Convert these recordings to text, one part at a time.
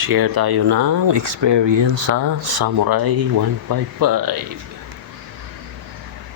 Share tayo ng experience sa Samurai 155.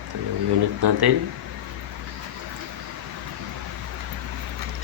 Ito yung unit natin.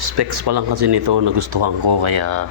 Specs pa lang kasi nito nagustuhan ko, kaya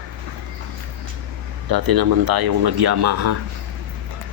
dati naman tayong nag-Yamaha.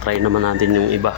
Try naman natin yung iba.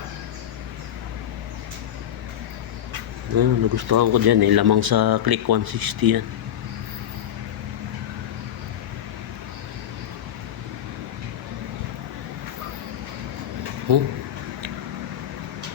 Nagustuhan ko dyan lamang sa Click 160 yan.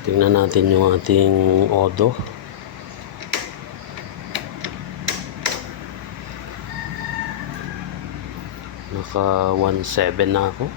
Tingnan natin yung ating Odo. Naka 1.7 na ako.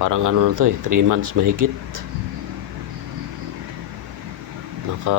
Parang ano na to 3 months mahigit. Naka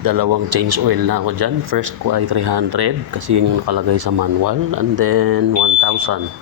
dalawang change oil na ako dyan. First ko ay 300 kasi yung nakalagay sa manual, and then 1,000.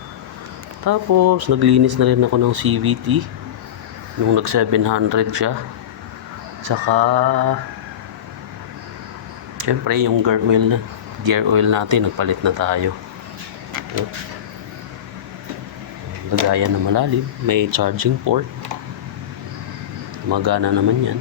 Tapos naglinis na rin ako ng CVT nung nag 700 siya. Tsaka syempre yung gear oil natin nagpalit na tayo. Lagayan na malalim, may charging port, magana naman yan.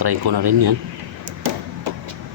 Try ko na rin yan,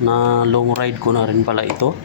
na long ride ko na rin pala ito.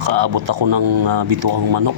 Nakaabot ako ng bituang manok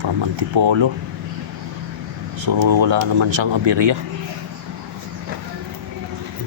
from Antipolo, so wala naman siyang aberya.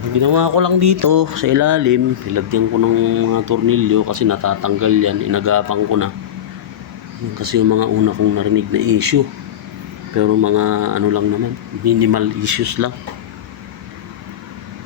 Ginawa ko lang dito sa ilalim, nilagyan ko ng mga tornilyo kasi natatanggal yan. Inagapang ko na kasi yung mga una kong narinig na issue, pero mga ano lang naman, minimal issues lang.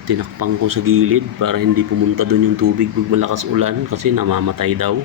Tinakpang ko sa gilid para hindi pumunta doon yung tubig pag malakas ulan kasi namamatay daw.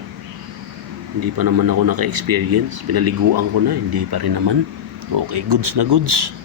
Hindi pa naman ako naka-experience. Pinaliguan ko na, hindi pa rin naman. Okay, goods na goods.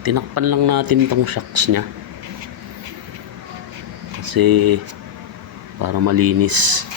Tinakpan lang natin itong shocks nya kasi para malinis.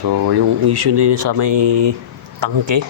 So yung issue na sa may tangke,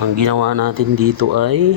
ang ginawa natin dito ay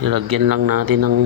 nilagyan lang natin ng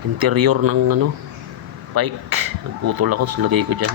interior ng pike. Nagputol ako, so lagay ko dyan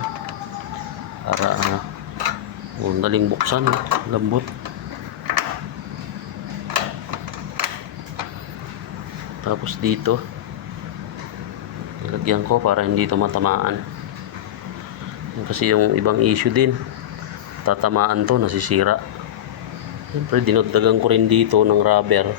para daling buksan, lambot. Tapos dito nilagyan ko para hindi ito matamaan, kasi yung ibang issue din tatamaan to, nasisira. Siyempre dinagdagan ko rin dito ng rubber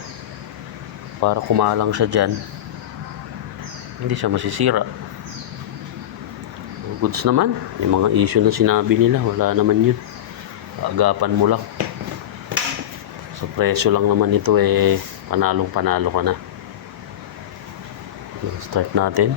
para kumalang siya dyan, hindi siya masisira. Goods naman. Yung mga issue na sinabi nila, wala naman yun. Agapan mo lang. Sa presyo lang naman ito panalong panalo ka na. Start natin.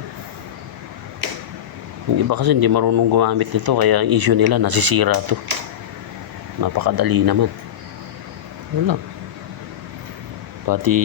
Yung iba kasi hindi marunong gumamit nito, kaya ang issue nila nasisira to. Napakadali naman. Wala. Pati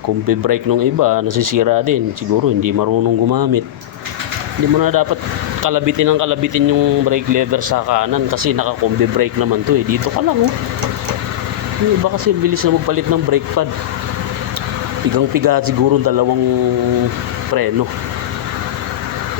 combi brake nung iba nasisira din. Siguro hindi marunong gumamit. Hindi mo na dapat kalabitin yung brake lever sa kanan kasi naka-combi brake naman to dito ka lang Yung iba kasi bilis na magpalit ng brake pad. Pigang-piga siguro dalawang preno.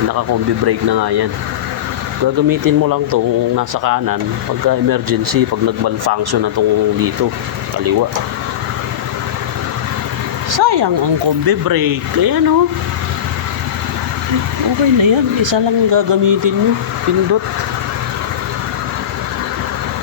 Naka-combi brake na nga yan. Gagamitin mo lang tong nasa kanan pagka emergency, pag nag-malfunction na tong dito kaliwa. Sayang ang combi brake. Ayan okay na yan. Isa lang gagamitin nyo. Pindot.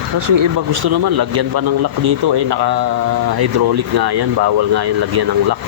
Tapos yung iba gusto naman lagyan pa ng lock dito. Naka-hydraulic nga yan. Bawal nga yan lagyan ng lock.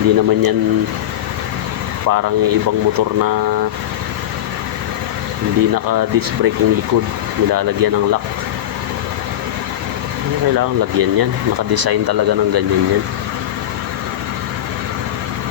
Hindi naman yan parang yung ibang motor na hindi naka-disc brake yung likod. Nilalagyan ng lock. Hindi kailangan lagyan yan. Naka-design talaga ng ganyan yan.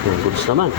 Yung goods naman.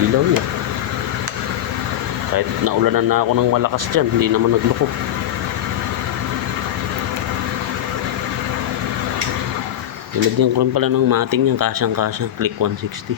Ilaw niya. Kahit naulanan na ako ng malakas dyan, hindi naman nagloko. Nilagyan ko rin pala ng mating yung kasyang-kasyang Click 160.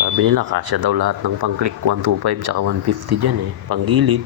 Sabi nila kasya daw lahat ng pang Click 125 tsaka 150 dyan pang gilid.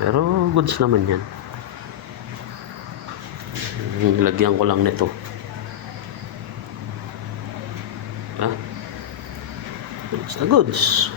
Pero goods naman yan. Lagyan ko lang nito. Ha? Basta goods.